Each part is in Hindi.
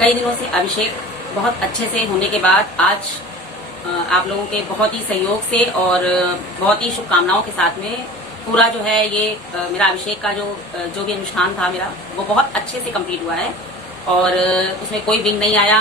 कई दिनों से अभिषेक बहुत अच्छे से होने के बाद आज आप लोगों के बहुत ही सहयोग से और बहुत ही शुभकामनाओं के साथ में पूरा जो है ये मेरा अभिषेक का जो भी अनुष्ठान था मेरा वो बहुत अच्छे से कंप्लीट हुआ है और उसमें कोई विघ्न नहीं आया।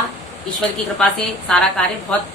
ईश्वर की कृपा से सारा कार्य बहुत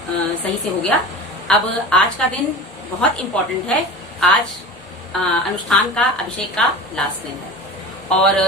सही से हो गया। अब आज का दिन बहुत इम्पोर्टेंट है। आज अनुष्ठान का अभिषेक का लास्ट दिन है और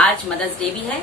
आज मदर्स डे भी है।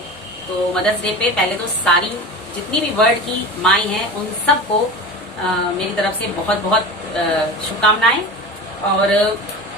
तो मदर्स डे पे पहले तो सारी जितनी भी वर्ल्ड की माएँ हैं उन सबको मेरी तरफ से बहुत बहुत शुभकामनाएं। और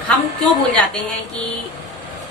हम क्यों भूल जाते हैं कि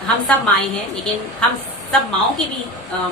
हम सब माएँ हैं, लेकिन हम सब माँओं की भी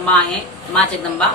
माँ है, माँ जगदम्बा।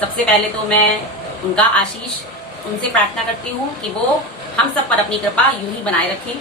सबसे पहले तो मैं उनका आशीष उनसे प्रार्थना करती हूँ कि वो हम सब पर अपनी कृपा यूं ही बनाए रखें।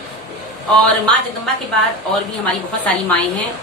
और माँ जगदम्बा के बाद और भी हमारी बहुत सारी माएँ हैं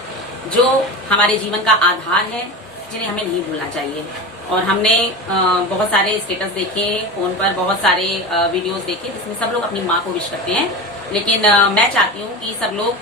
जो हमारे जीवन का आधार है, जिन्हें हमें नहीं भूलना चाहिए। और हमने बहुत सारे स्टेटस देखे, फोन पर बहुत सारे वीडियोस देखे जिसमें सब लोग अपनी माँ को विश करते हैं, लेकिन मैं चाहती हूँ कि सब लोग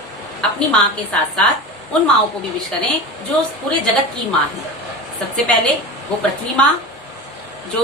अपनी माँ के साथ साथ उन माँओं को भी विश करें जो पूरे जगत की माँ है। सबसे पहले वो पृथ्वी माँ जो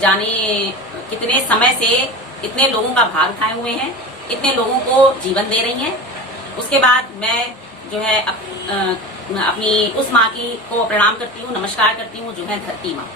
जाने कितने समय से इतने लोगों का भार उठाए हुए हैं, इतने लोगों को जीवन दे रही हैं। उसके बाद मैं जो है अपनी उस माँ की को प्रणाम करती हूँ, नमस्कार करती हूँ जो है धरती माँ,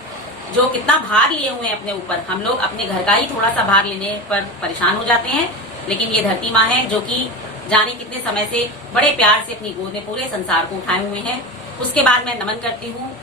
जो कितना भार लिए हुए हैं अपने ऊपर। हम लोग अपने घर का ही थोड़ा सा भार लेने पर परेशान हो जाते हैं, लेकिन ये धरती माँ है जो कि जाने कितने समय से बड़े प्यार से अपनी गोद में पूरे संसार को उठाए हुए हैं। उसके बाद मैं नमन करती हूँ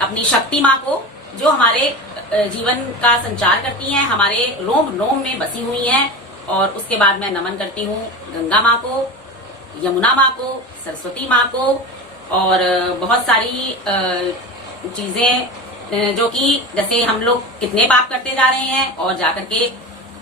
अपनी शक्ति माँ को, जो हमारे जीवन का संचार करती हैं, हमारे रोम रोम में बसी हुई हैं। और उसके बाद मैं नमन करती हूँ गंगा माँ को, यमुना माँ को, सरस्वती माँ को और बहुत सारी चीजें जो कि जैसे हम लोग कितने पाप करते जा रहे हैं और जाकर के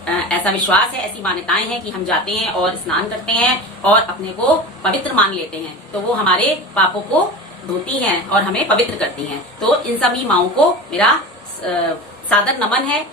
ऐसा विश्वास है, ऐसी मान्यताएं हैं कि हम जाते हैं और स्नान करते हैं और अपने को पवित्र मान लेते हैं, तो वो हमारे पापों को धोती हैं और हमें पवित्र करती हैं। तो इन सभी माँओं को मेरा सादर नमन है।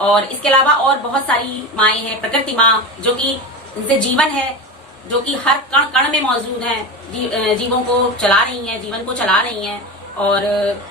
और इसके अलावा और बहुत सारी माएँ हैं, प्रकृति माँ जो कि इनसे जीवन है, जो कि हर कण कण में मौजूद हैं, जीवों को चला रही हैं, जीवन को चला रही हैं। और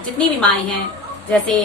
जितनी भी माएँ हैं जैसे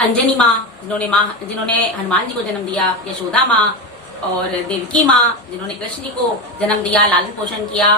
अंजनी माँ जिन्होंने हनुमान जी को जन्म दिया, यशोदा माँ और देवकी माँ जिन्होंने कृष्ण जी को जन्म दिया, लालन पोषण किया,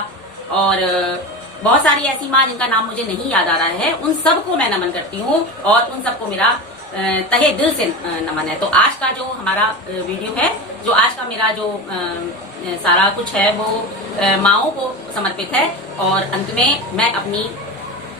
और बहुत सारी ऐसी माँ जिनका नाम मुझे नहीं याद आ रहा है, उन सबको मैं नमन करती हूँ और उन सबको मेरा तहे दिल से नमन है। तो आज का जो हमारा वीडियो है, जो आज का मेरा जो सारा कुछ है वो माँओं को समर्पित है। और अंत में मैं अपनी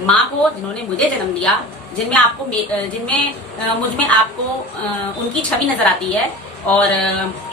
माँ को जिन्होंने मुझे जन्म दिया, जिनमें मुझ में आपको उनकी छवि नजर आती है और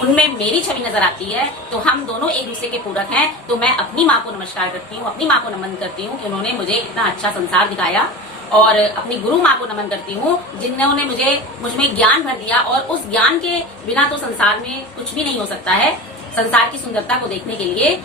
उनमें मेरी छवि नजर आती है, तो हम दोनों एक दूसरे के पूरक हैं। तो मैं अपनी माँ को नमस्कार करती हूँ, अपनी माँ को नमन करती हूँ कि उन्होंने मुझे इतना अच्छा संसार दिखाया। और अपनी गुरु माँ को नमन करती हूँ जिन्होंने मुझ में ज्ञान भर दिया, और उस ज्ञान के बिना तो संसार में कुछ भी नहीं हो सकता है। संसार की सुंदरता को देखने के लिए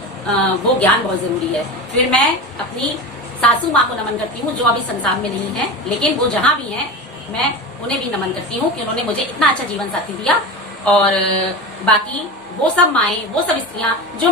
वो ज्ञान बहुत जरूरी है। फिर मैं अपनी सासू माँ को नमन करती हूँ जो अभी संसार में नहीं है, लेकिन वो जहाँ भी हैं मैं उन्हें भी नमन करती हूँ कि उन्होंने मुझे इतना अच्छा जीवन साथी दिया। और बाकी वो सब माएँ, वो सब स्त्रियाँ जो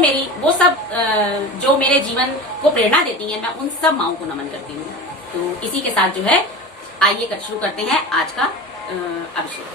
मेरे जीवन को प्रेरणा देती हैं, मैं उन सब माँओं को नमन करती हूँ। तो इसी के साथ जो है आइए शुरू करते हैं आज का अभिषेक।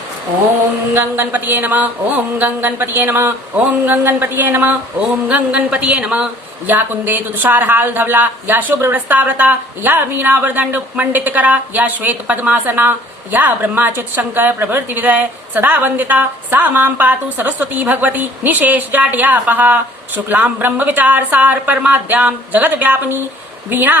ओम गं गणपतिये नमः, ओम गं गणपतिये नमः, ओम गं गणपतिये नमः, ओम गं गणपतिये नमः। या कुंदे तुषारहाल धवला, या शुभ्र व्रस्ताव्रता, या वीणा वरदंड मंडित करा, या श्वेत पद्मासना, या ब्रह्माच्युत शंकर प्रभृति विदय सदा वंदिता, सा मां पातु सरस्वती भगवती निशेष जाड्यापहा। शुक्लां ब्रह्म विचार सार परमाद्यां जगत व्यापिनी, वीणा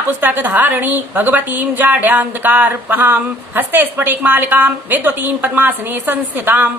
पुस्तक धारणी भगवतीं जाड्यांधकारपहां। हस्ते स्फटिक मालिकां विद्वतीं पद्मासने संस्थितां।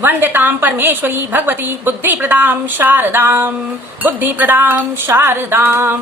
वंदितां परमेश्वरी भगवती बुद्धिप्रदां शारदां, बुद्धिप्रदां शारदां,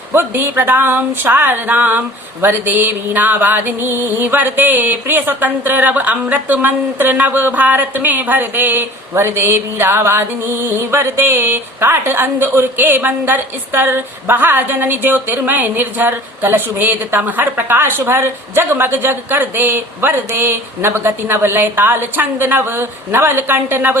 बुद्धिप्रदां शारदां। वरदे वीणावादिनी वरदे प्रिय स्वतंत्र रव अमृत मंत्र नव भारत में भर दे। वरदे वीणावादिनी वरदे काट अंध उर के बंदर स्तर, बहा जननी ज्योतिर्मय निर्झर। कलश भेद तम हर प्रकाश भर, जगमग जग कर दे। वरदे नव गति नव लय ताल छंद नव, नवल कंठ नव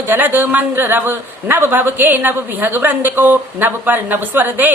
जलद मंद्र रव। नव भव के नव विहग वृंद को, नव पर नव स्वर दे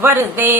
वरदे।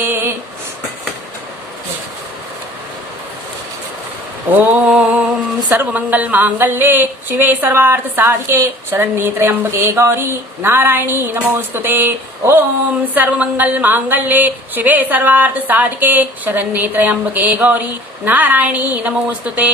ओम सर्वमंगल मांगल्ये शिवे सर्वार्थ साधिके शरण्ये त्र्यंबके गौरी नारायणी नमोस्तुते। ओम सर्वमंगल मांगल्ये शिवे सर्वार्थ साधिके शरण्ये त्र्यंबके गौरी नारायणी नमोस्तुते।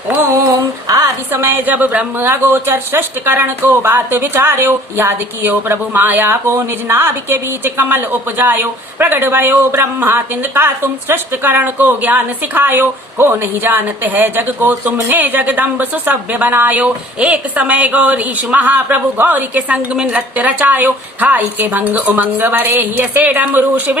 ओम आदि समय जब ब्रह्म अगोचर सृष्ट करण को बात विचार्यो, याद कियो प्रभु माया को निज नाभि के बीच कमल उपजायो। प्रगट भयो ब्रह्मा तिनका तुम सृष्ट करण को ज्ञान सिखायो, को नहीं जानते है जग को तुमने जगदम्ब सुसभ्य बनायो। एक समय गौरीश महाप्रभु गौरी के संग में नृत्य रचायो, खाई के भंग उमंग भरे ही से डमरू शिव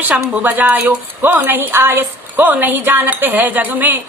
शंभु बजायो। को नहीं जानते है जग में,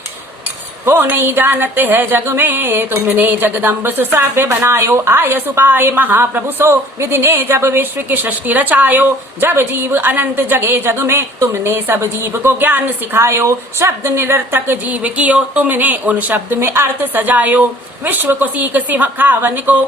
को नहीं जानते है जग में, तुमने जगदम्ब सुसभ्य बनायो। आय सुपाय महाप्रभु सो विधि ने जब विश्व की सृष्टि रचायो। जब जीव अनंत जगे जग में, तुमने सब जीव को ज्ञान सिखायो। शब्द निरर्थक जीव कियो, तुमने उन शब्द में अर्थ सजायो। विश्व को सीख सिखावन को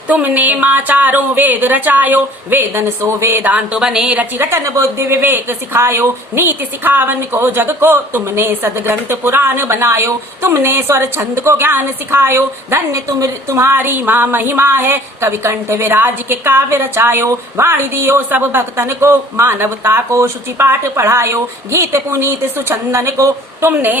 तुमने माँ चारों वेद रचायो। वेदन सो वेदांत बने रचि रचन बुद्धि विवेक सिखायो। नीति सिखावन को जग को तुमने सदग्रंथ पुराण बनायो। तुमने स्वर छंद को ज्ञान सिखायो। धन्य तुम्हारी माँ महिमा है, कवि कंठ विराज के काव्य रचायो। वाणी दियो सब भक्तन को, मानवता को शुचि पाठ पढ़ायो। गीत पुनीत सुछंदन को तुमने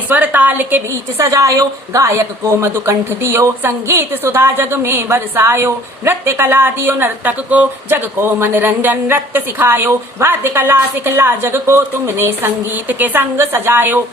स्वर ताल के बीच सजायो। गायक को मधुकंठ दियो, संगीत सुधा जग में बरसायो। नृत्य कला दियो नर्तक को, जग को मनोरंजन नृत्य सिखायो। वाद्य कला सिखला जग को, तुमने संगीत के संग सजायो।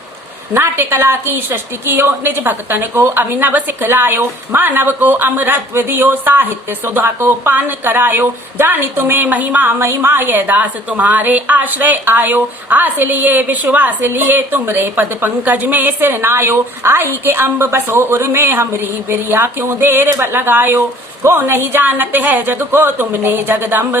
नाट्य कला की सृष्टि कियो, निज भक्तन को अभिनव सिखलायो। मानव को अमरत्व दियो, साहित्य सुधा को पान करायो। जानी तुम्हें महिमा ये दास तुम्हारे आश्रय आयो। आस लिए विश्वास लिए तुमरे पद पंकज में सिर नायो। आई के अम्ब बसो उर में, हमरी बिरिया क्यों देर लगायो। को नहीं जानते है जग को, तुमने जगदम्ब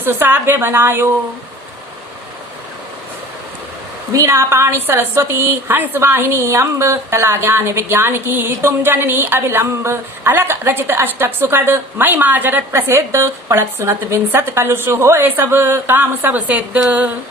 सुसभ्य बनायो। वीणा पाणी सरस्वती हंस वाहिनी अम्ब, कला ज्ञान विज्ञान की तुम जननी अविलंब। अलग रचित अष्टक सुखद महिमा जगत प्रसिद्ध, पढ़त सुनत विंसत कलुष होए सब काम सब सिद्ध।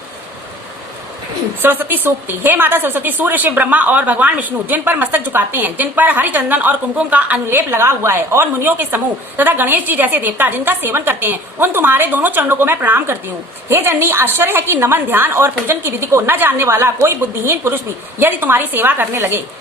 सरस्वती सूक्ति। हे माता सरस्वती, सूर्य शिव ब्रह्मा और भगवान विष्णु जिन पर मस्तक झुकाते हैं, जिन पर हरि चंदन और कुमकुम का अनुलेप लगा हुआ है, और मुनियों के समूह तथा गणेश जी जैसे देवता जिनका सेवन करते हैं, उन तुम्हारे दोनों चरणों को मैं प्रणाम करती हूँ। हे जननी, आश्चर्य है कि नमन ध्यान और पूजन की विधि को न जानने वाला कोई बुद्धिहीन पुरुष भी यदि तुम्हारी सेवा करने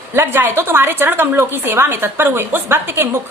लग जाए तो तुम्हारे चरण कमलों की सेवा में तत्पर हुए उस भक्त के मुख।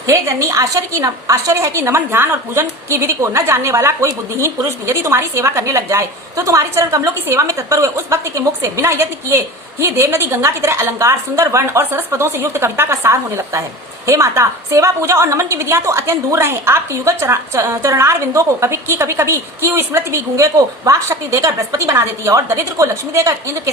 हे जननी, आश्चर्य है कि नमन ध्यान और पूजन की विधि को न जानने वाला कोई बुद्धिहीन पुरुष भी यदि तुम्हारी सेवा करने लग जाए तो तुम्हारी चरण कमलों की सेवा में तत्पर हुए उस भक्त के मुख से बिना यत्न किए ही देव नदी गंगा की तरह अलंकार, सुंदर वर्ण और सरस पदों से युक्त कविता का सार होने लगता है। हे माता, सेवा पूजा और नमन की विधियां तो अत्यंत दूर रहे, आपके युगल चरणार बिंदों को कभी की हुई स्मृति भी गूंगे को वाक शक्ति देकर बृहस्पति बना देती है और दरिद्र को लक्ष्मी देकर इंद्र के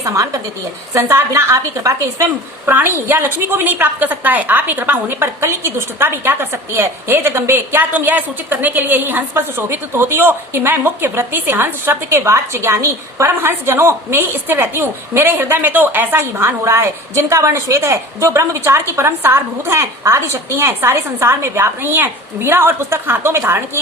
समान कर देती है। संसार बिना आपकी कृपा के स्वयं प्राणी या लक्ष्मी को भी नहीं प्राप्त कर सकता है। आपकी कृपा होने पर कली की दुष्टता भी क्या कर सकती है। हे जगदम्बे, क्या तुम यह सूचित करने के लिए ही हंस पर सुशोभित होती हो कि मैं मुख्य वृत्ति से हंस शब्द के वाच्य ज्ञानी परम हंस जनों में ही स्थिर रहती हूँ। मेरे हृदय में तो ऐसा ही भान हो रहा है, जिनका वर्ण श्वेत है, जो ब्रह्म विचार की परम सारभूत हैं, आदि शक्ति हैं, सारे संसार में व्याप्त नहीं है, वीणा और पुस्तक हाथों में धारण किए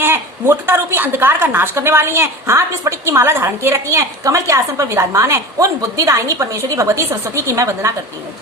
हैं, मूर्खता रूपी अंधकार का नाश करने वाली हैं, हाथ में स्फटिक की माला धारण किए रहती हैं, कमल के आसन पर विराजमान है, उन बुद्धिदायिनी परमेश्वरी भगवती सरस्वती की मैं वंदना करती हूँ।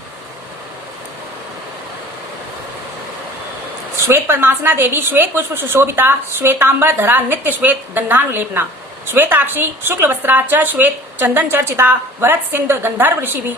श्वेत पद्मासना देवी, श्वेत पुष्प सुशोभिता, श्वेतांबर धरा, नित्य श्वेत दंडानुलेपना, श्वेताक्षी, शुक्ल वस्त्राच, श्वेत चंदन चर्चिता, वरद सिंध गंधर्व ऋषि भी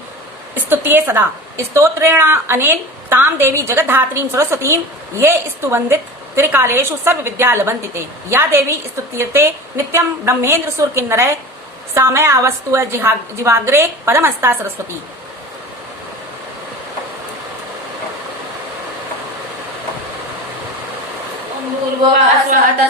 स्तुत्ये सदा। स्तोत्रेण अनेन ताम देवी जगद्धात्रीं सरस्वतीं ये स्तुवन्दित त्रिकालेषु सर्व विद्या लभन्ति ते। या देवी स्तुत्यते नित्यं ब्रह्मेन्द्र सुर किन्नरै, सामय अवस्तु जिवाग्रे पदमस्ता सरस्वती।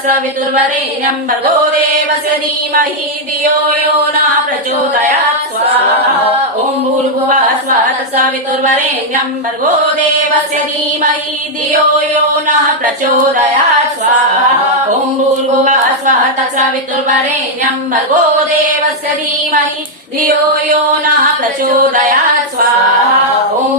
सवितुर्वरेण्यं भर्गो देवस्य धीमहि धियो यो न प्रचोदयात् स्वाहा। ओम भूर्भुवः स्वः सवितुर्वरेण्यं भर्गो देवस्य धीमहि धियो यो न प्रचोदयात् स्वाहा। ओम भूर्भुवः स्वः सवितुर्वरेण्यं भर्गो देवस्य धीमहि धियो यो न प्रचोदयात् स्वाहा। ओम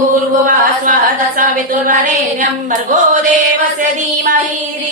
भूर्भुवः स्वः सवितुर्वरेण्यं भर्गो देवस्य धीमहि